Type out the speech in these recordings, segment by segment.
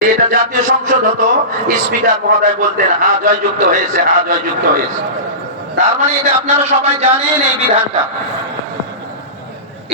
এটা জাতীয় সংসদ হতো, স্পিকার মহোদয় বলতেন হ্যাঁ জয়যুক্ত হয়েছে, হ্যাঁ জয়যুক্ত হয়েছে। তার মানে এটা আপনারা সবাই জানেন এই বিধানটা।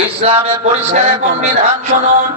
ইসলামের পরিষ্কার এখন বিধান শুনুন।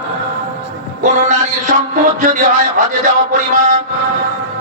কোন নারীর সম্পদ যদি হয় হজে যাওয়া পরিমাণ,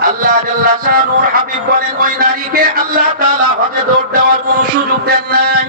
আল্লাহ জাল্লা শানুর হাবিব বলেন ওই নারীকে আল্লাহ তাআলা হজে দৌড় দেওয়ার কোনো সুযোগ দেন নাই।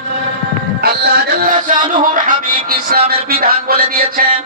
আল্লাহ জাল্লা শানুর হাবিব ইসলামের বিধান বলে দিয়েছেন,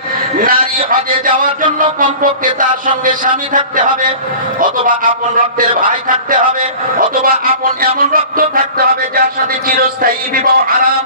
নারী হজে যাওয়ার জন্য কমপক্ষে তার সঙ্গে স্বামী থাকতে হবে, অথবা আপন রক্তের ভাই থাকতে হবে, অথবা আপন এমন রক্ত থাকতে হবে যার সাথে চিরস্থায়ী বিবাহ হারাম।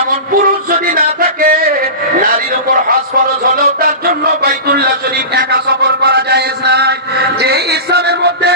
এমন পুরুষ যদি না থাকে, নারীর উপর হজ ফরজ হলেও তার জন্য বাইতুল্লাহ শরীফ একা সফর করা জায়েজ নাই। যে ইসলামের মধ্যে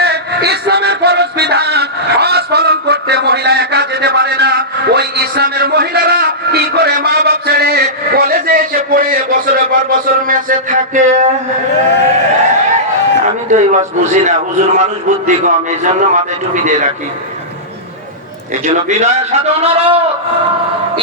ইসলামের ফরজ বিধান হজ পালন করতে মহিলা একা যেতে পারে না, ওই ইসলামের মহিলারা কি করে মা বাপ ছেড়ে কলেজে এসে পড়ে বছরের পর বছর মেসে থাকে? আমি তো এই ওয়াজ বুঝি না, হুজুর মানুষ বুদ্ধি কম, এই জন্য মাথায় টুপি দিয়ে রাখি। এই জন্য বিনয়ের সাথে অনুরোধ,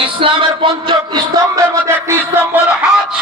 ইসলামের পঞ্চম স্তম্ভের মধ্যে একটি স্তম্ভ হলো হজ।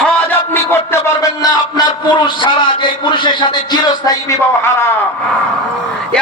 হজ আপনি করতে পারবেন না আপনার পুরুষ ছাড়া, যে পুরুষের সাথে চিরস্থায়ী বিবাহ হারাম।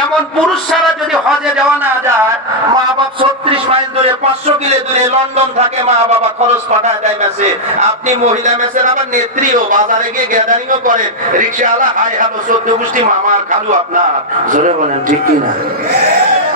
এমন পুরুষ ছাড়া যদি হজে যাওয়া না যায়, মা বাপ 36 মাইল দূরে 500 কিলো দূরে লন্ডন থাকে, মা বাবা খরচ পাঠায় দেয় মেসে। আপনি মহিলা মেসের আবার নেত্রীও, বাজারে গিয়ে গ্যাদারিংও করেন, রিক্সাওয়ালা হাই হ্যালো 14 গোষ্ঠী মামার খালু আপনার। জোরে বলেন ঠিক কিনা?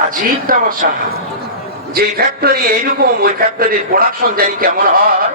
আজীব তামাশা। যে ফ্যাক্টরি এইরকম, ওই ফ্যাক্টরির প্রোডাকশন জানি কেমন হয়।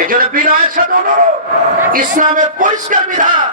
এই জন্য বিনয়ের সাথে অনুরোধ, ইসলামের পরিষ্কার বিধান।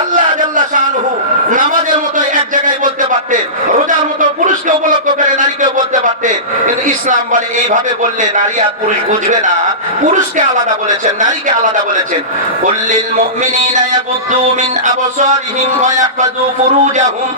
আল্লাহ জাল্লা শানুহু নামাজের মতো এক জায়গায় বলতে পারতেন, রোজার মতো পুরুষকে উপলক্ষ করে নারীকে বলতে পারতেন, কিন্তু ইসলাম বলে এইভাবে বললে নারী আর পুরুষ বুঝবে না। পুরুষকে আলাদা বলেছেন, নারীকে আলাদা বলেছেন। কুল্লিল মুমিনিনা ইয়াগুদ্দু মিন আবসারিহিম ওয়া ইয়াহফাযু ফুরুজাহুম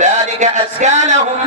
যালিকা আযকা লাহুম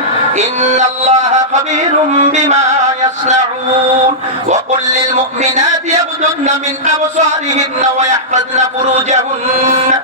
ইন্নাল্লাহা খাবীরুম বিমা ইয়াসনাউন ওয়া কুল্লিল মুমিনাতি ইয়াগুদ্দুনা মিন আবসারিহিন্না ওয়া ইয়াহফাযনা ফুরুজাহুন্না।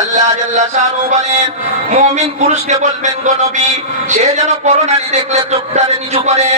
আল্লাহ জাল্লা শানু বলেন, মুমিন পুরুষকে বলবেন গো নবী, সে যেন পরনারী দেখলে চোখটারে নিচু করে।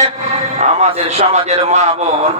আমাদের সমাজের মা বোন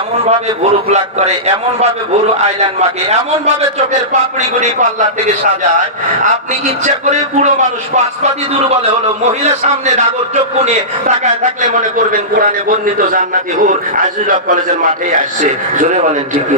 এমন ভাবে ভুরু প্লাক করে, এমন ভাবে ভুরু আইল্যান্ড মাকে, এমন ভাবে চোখের পাপড়ি গুড়ি পাল্লার থেকে সাজায়, আপনি ইচ্ছা করে বুড়ো মানুষ পাঁচপাতি দুর্বলে হলো মহিলা সামনে ডাগর চক্ষু নিয়ে তাকায় থাকলে মনে করবেন কোরআনে বর্ণিত জান্নাতি হুর আজিজুল হক কলেজের মাঠে আসছে। জোরে বলেন ঠিক কি?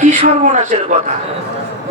কি সর্বনাশের কথা!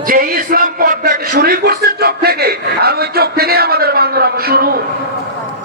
যে ইসলাম পর্দাকে শুরু করছে চোখ থেকে, আর ওই চোখ থেকে আমাদের বান্ধব শুরু।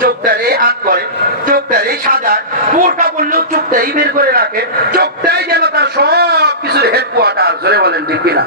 চোখটারে আট করে, চোখটারে সাজায়, বোরকা বললেও চোখটাই বের করে রাখে, চোখটাই যেন তার সব কিছুর হেডকোয়ার্টার। জোরে বলেন ঠিক কিনা?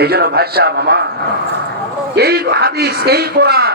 এই জন্য ভাই সাহেব আমার, এই হাদিস, এই কোরআন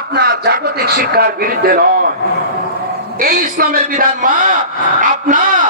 আপনার জাগতিক শিক্ষার বিরুদ্ধে নয়। এই ইসলামের বিধান মা আপনার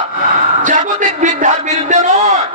জাগতিক বিদ্যার বিরুদ্ধে নয়।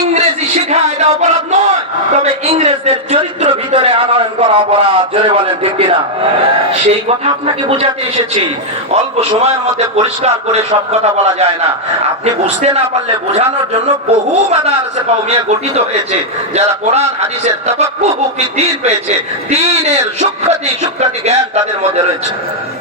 ইংরেজি শেখা এটা অপরাধ নয়, তবে ইংরেজদের চরিত্র ভিতরে আনয়ন করা অপরাধ। জোরে বলেন ঠিক কিনা? সেই কথা আপনাকে বোঝাতে এসেছি। অল্প সময়ের মধ্যে পরিষ্কার করে সব কথা বলা যায় না। আপনি বুঝতে না পারলে বোঝানোর জন্য বহু মাদ্রাসা কওমিয়া গঠিত হয়েছে, যারা কোরআন হাদিসের তাফাক্কুহু ফিদ্দীন পেয়েছে। দ্বীনের সূক্ষ্ম জ্ঞান তাদের মধ্যে রয়েছে,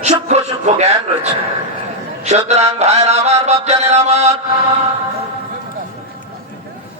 সূক্ষ্ম জ্ঞান রয়েছে। সুতরাং ভাইরা আমার, বাপজানের আমার,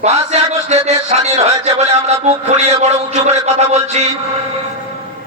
5 আগস্টে দেশ স্বাধীন হয়েছে বলে আমরা বুক ফুলিয়ে বড় উঁচু করে কথা বলছি।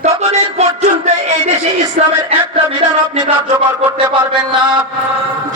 ততদিন পর্যন্ত এই দেশে ইসলামের একটা বিধান আপনি কার্যকর করতে পারবেন না,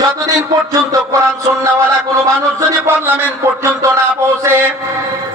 যতদিন পর্যন্ত কোরআন সুন্নাহওয়ালা কোন মানুষ যদি পার্লামেন্ট পর্যন্ত না পৌঁছে।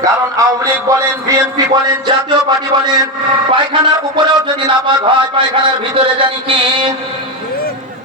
কারণ আওয়ামী লীগ বলেন, বিএনপি বলেন, জাতীয় পার্টি বলেন, পায়খানার উপরেও যদি নাপাক হয়, পায়খানার ভিতরে জানি কি,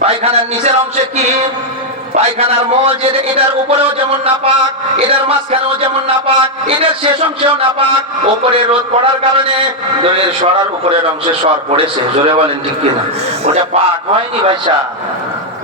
পায়খানার নিচের অংশে কি, পায়খানার মল যে এটার উপরেও যেমন নাপাক, এটার মাঝখানেও যেমন নাপাক, এটার শেষ অংশেও নাপাক। উপরে রোদ পড়ার কারণে দলের সরার উপরের অংশে সর পড়েছে। জোরে বলেন ঠিক কিনা? ওটা পাক হয়নি ভাই সাহেব।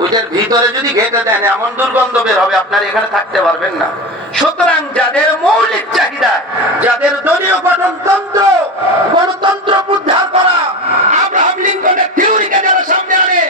ওইটার ভিতরে যদি ঘেটে দেন এমন দুর্গন্ধ বের হবে, আপনার এখানে থাকতে পারবেন না। সুতরাং যাদের মৌলিক চাহিদা, যাদের দলীয় গঠনতন্ত্র, গণতন্ত্র উদ্ধার করা, আব্রাহাম লিঙ্কনের থিওরিকে যারা সামনে আনে,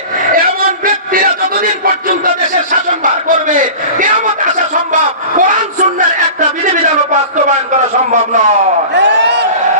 এমন ব্যক্তিরা যতদিন পর্যন্ত দেশের শাসন ভার করবে, কিয়ামত আসা সম্ভব। কোরআন সুন্নাহর একটা বিধিবিধান বাস্তবায়ন করা সম্ভব নয়।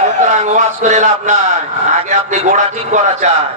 সুতরাং ওয়াজ করে লাভ নাই, আগে আপনি গোড়া ঠিক করা চায়।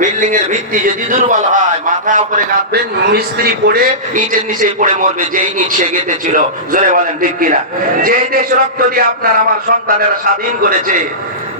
বিল্ডিং এর ভিত্তি যদি দুর্বল হয়, মাথা উপরে গাঁথবেন, মিস্ত্রি পড়ে ইটের নিচে পড়ে মরবে, যেই ইট সে গেঁথেছিল। জোরে বলেন ঠিক কিনা? যেই দেশ রক্ত দিয়ে আপনার আমার সন্তানেরা স্বাধীন করেছে,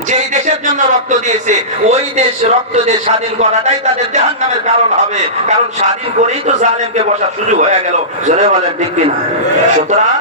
যেই দেশের জন্য রক্ত দিয়েছে, ওই দেশ রক্ত দিয়ে স্বাধীন করাটাই তাদের জাহান্নামের কারণ হবে। কারণ স্বাধীন করেই তো জালেমকে বসার সুযোগ হয়ে গেল। জোরে বলেন ঠিক কিনা? সুতরাং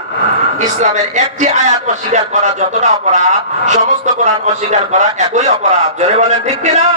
ইসলামের একটি আয়াত অস্বীকার করা যতটা অপরাধ, সমস্ত কোরআন অস্বীকার করা একই অপরাধ। জোরে বলেন ঠিক কিনা?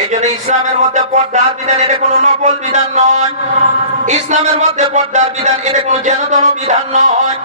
এই জন্য ইসলামের মধ্যে পর্দার বিধান, এটা কোনো নকল বিধান নয়। ইসলামের মধ্যে পর্দার বিধান, এটা কোনো যেনতেন বিধান নয়।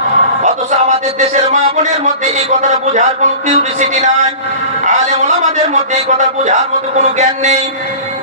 অথচ আমাদের দেশের মা বোনের মধ্যে এই কথাটা বোঝার কোনো কিউরিসিটি নাই, আলেম ওলামাদের মধ্যে এই কথা বোঝার মতো কোনো জ্ঞান নেই।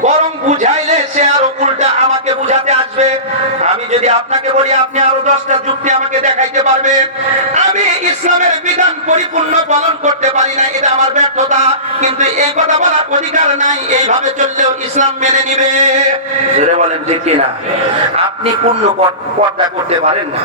বরং বুঝাইলে সে আরো উল্টা আমাকে বুঝাতে আসবে। আমি যদি আপনাকে বলি, আপনি আরো 10টা যুক্তি আমাকে দেখাইতে পারবেন। আমি ইসলামের বিধান পরিপূর্ণ পালন করতে পারি না, এটা আমার ব্যর্থতা। কিন্তু এই কথা বলার অধিকার নাই, এইভাবে চললেও ইসলাম মেনে নিবে। জোরে বলেন ঠিক কিনা? আপনি পূর্ণ পর্দা করতে পারেন না,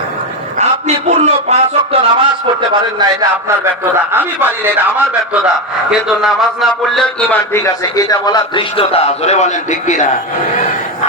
আপনি পূর্ণ 5 ওয়াক্ত নামাজ পড়তে পারেন না, এটা আপনার ব্যর্থতা। আমি পারি না, এটা আমার ব্যর্থতা। কিন্তু নামাজ না পড়লেও ঈমান ঠিক আছে, এটা বলা ধৃষ্টতা। জোরে বলেন ঠিক কিনা?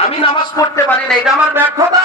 আমি নামাজ পড়তে পারি না, এটা আমার ব্যর্থতা।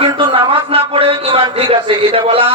কিন্তু নামাজ না পড়েও ঈমান ঠিক আছে, এটা বলা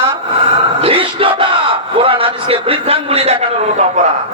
ধৃষ্টতা। কোরআন হাদিসকে বৃদ্ধাঙ্গুলি দেখানোর মতো অপরাধ।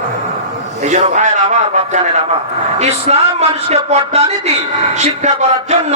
এই জন্য ভাইয়ের আমার, বাচ্চানের আমার, ইসলাম মানুষকে পর্দা নীতি শিক্ষা করার জন্য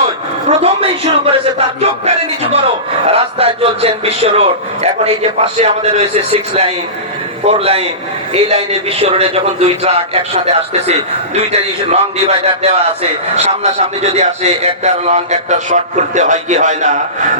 প্রথমেই শুরু করেছে, তার চোখ কানে নিচু করো। রাস্তায় চলছেন বিশ্ব রোড, এখন এই যে পাশে আমাদের রয়েছে 6 লাইন 4 লাইন, এই লাইনে বিশ্ব রোডে যখন 2 ট্রাক একসাথে আসতেছে, 2টারই লং ডিভাইডার দেওয়া আছে, সামনাসামনি যদি আসে, একটা লং একটা শর্ট করতে হয় কি হয় না?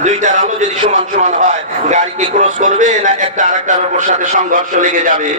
2টার আলো যদি সমান সমান হয়, গাড়ি কি ক্রস করবে না একটা আরেকটার উপর সাথে সংঘর্ষ লেগে যাবে?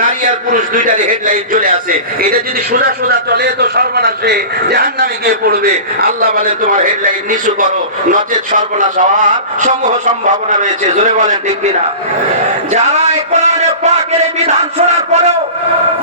নারী আর পুরুষ 2টারই হেডলাইট চলে আসে, এটা যদি সোজা সোজা চলে তো সর্বনাশে জাহান্নামে গিয়ে পড়বে। আল্লাহ বলেন তোমার হেডলাইট নিচু করো, নচেত সর্বনাশ হওয়ার সমূহ সম্ভাবনা রয়েছে। জোরে বলেন ঠিক কিনা? যারা এই কোরআনে পাকের বিধান শোনার পরেও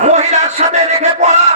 মহিলার সাথে রেখে পড়া,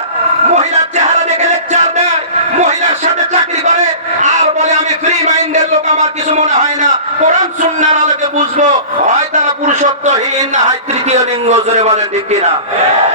মহিলার চেহারা দেখে লেকচার দেয়, মহিলার সাথে চাকরি করে, আর বলে আমি ফ্রি মাইন্ডের লোক, আমার কিছু মনে হয় না, কোরআন সুন্নাহর আলোকে বুঝবো, হয় তারা পুরুষত্বহীন না হয় তৃতীয় লিঙ্গ। জোরে বলেন ঠিক কিনা?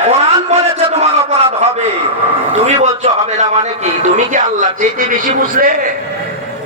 কোরআন বলেছে তোমার অপরাধ হবে, তুমি বলছো হবে না, মানে কি? তুমি কি আল্লাহ চাইতে বেশি বুঝলে?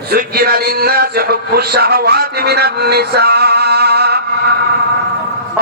যুজ্জিনা লিন-নাসি হুব্বুশ শাহাওয়াতি মিনান নিসা।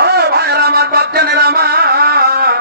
ও ভাইরা আমার, বাচ্চানেরা আমার,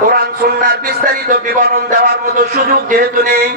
কোরআন সুন্নাহর বিস্তারিত বিবরণ দেওয়ার মতো সুযোগ যেহেতু নেই,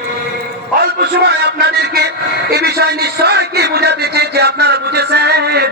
অল্প সময় আপনাদেরকে এই বিষয় নিশ্চয় কি বুঝাতে চেয়েছে আপনারা বুঝেছেন।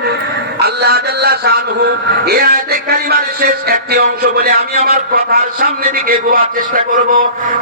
আল্লাহ জাল্লা শানুহু এই আয়াতে কারিমার শেষ একটি অংশ বলে আমি আমার কথার সামনে দিকে এগোবার চেষ্টা করব।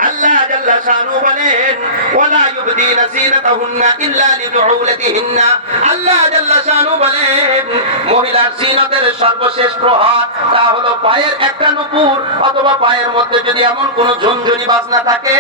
আল্লাহ জাল্লা শানুহু বলেন, ওয়ালা ইউবদিনা যিনাতাহুন্না ইল্লা লিবুউলাতিহিন্না। আল্লাহ জাল্লা শানুহু বলেন, মহিলার জিনাতের সর্বশেষ প্রহার তা হলো পায়ের একটা নুপুর, অথবা পায়ের মধ্যে যদি এমন কোন ঝুনঝুনি বাজনা থাকে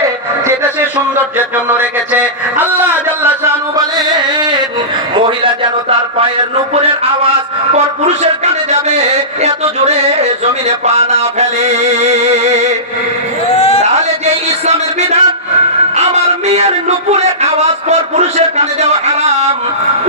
যেটা সে সৌন্দর্যের জন্য রেখেছে। আল্লাহ জাল্লা শানুহু বলেন, মহিলা যেন তার পায়ের নুপুরের আওয়াজ পর পুরুষের কানে যাবে এত জোরে জমিনে পা না ফেলে। তাহলে যে ইসলামের বিধান আমার মেয়ের নুপুরের আওয়াজ পর পুরুষের কানে দেওয়া হারাম,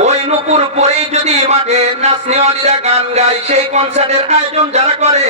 ওই নুপুর পরেই যদি মাঠে নাচনিওয়ালিরা গান গায়, সেই কনসার্টের আয়োজন যারা করে,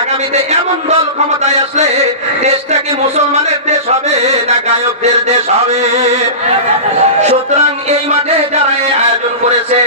আগামীতে এমন দল ক্ষমতায় আসলে দেশটা কি মুসলমানের দেশ হবে না গায়কদের দেশ হবে? সুতরাং এই মাঠে যারা আয়োজন করেছে,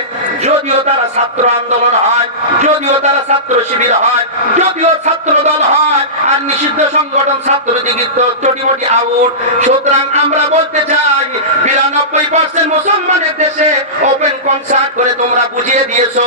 যদিও তারা ছাত্র আন্দোলন হয়, যদিও তারা ছাত্র শিবির হয়, যদিও ছাত্র দল হয়, আর নিষিদ্ধ সংগঠন ছাত্র দিগিত চটিমটি আউট। সুতরাং আমরা বলতে চাই, 92% মুসলমানের দেশে ওপেন কনসার্ট করে তোমরা বুঝিয়ে দিয়েছো,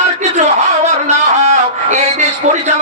আর কিছু হওয়ার না হও এই দেশ পরিচালনা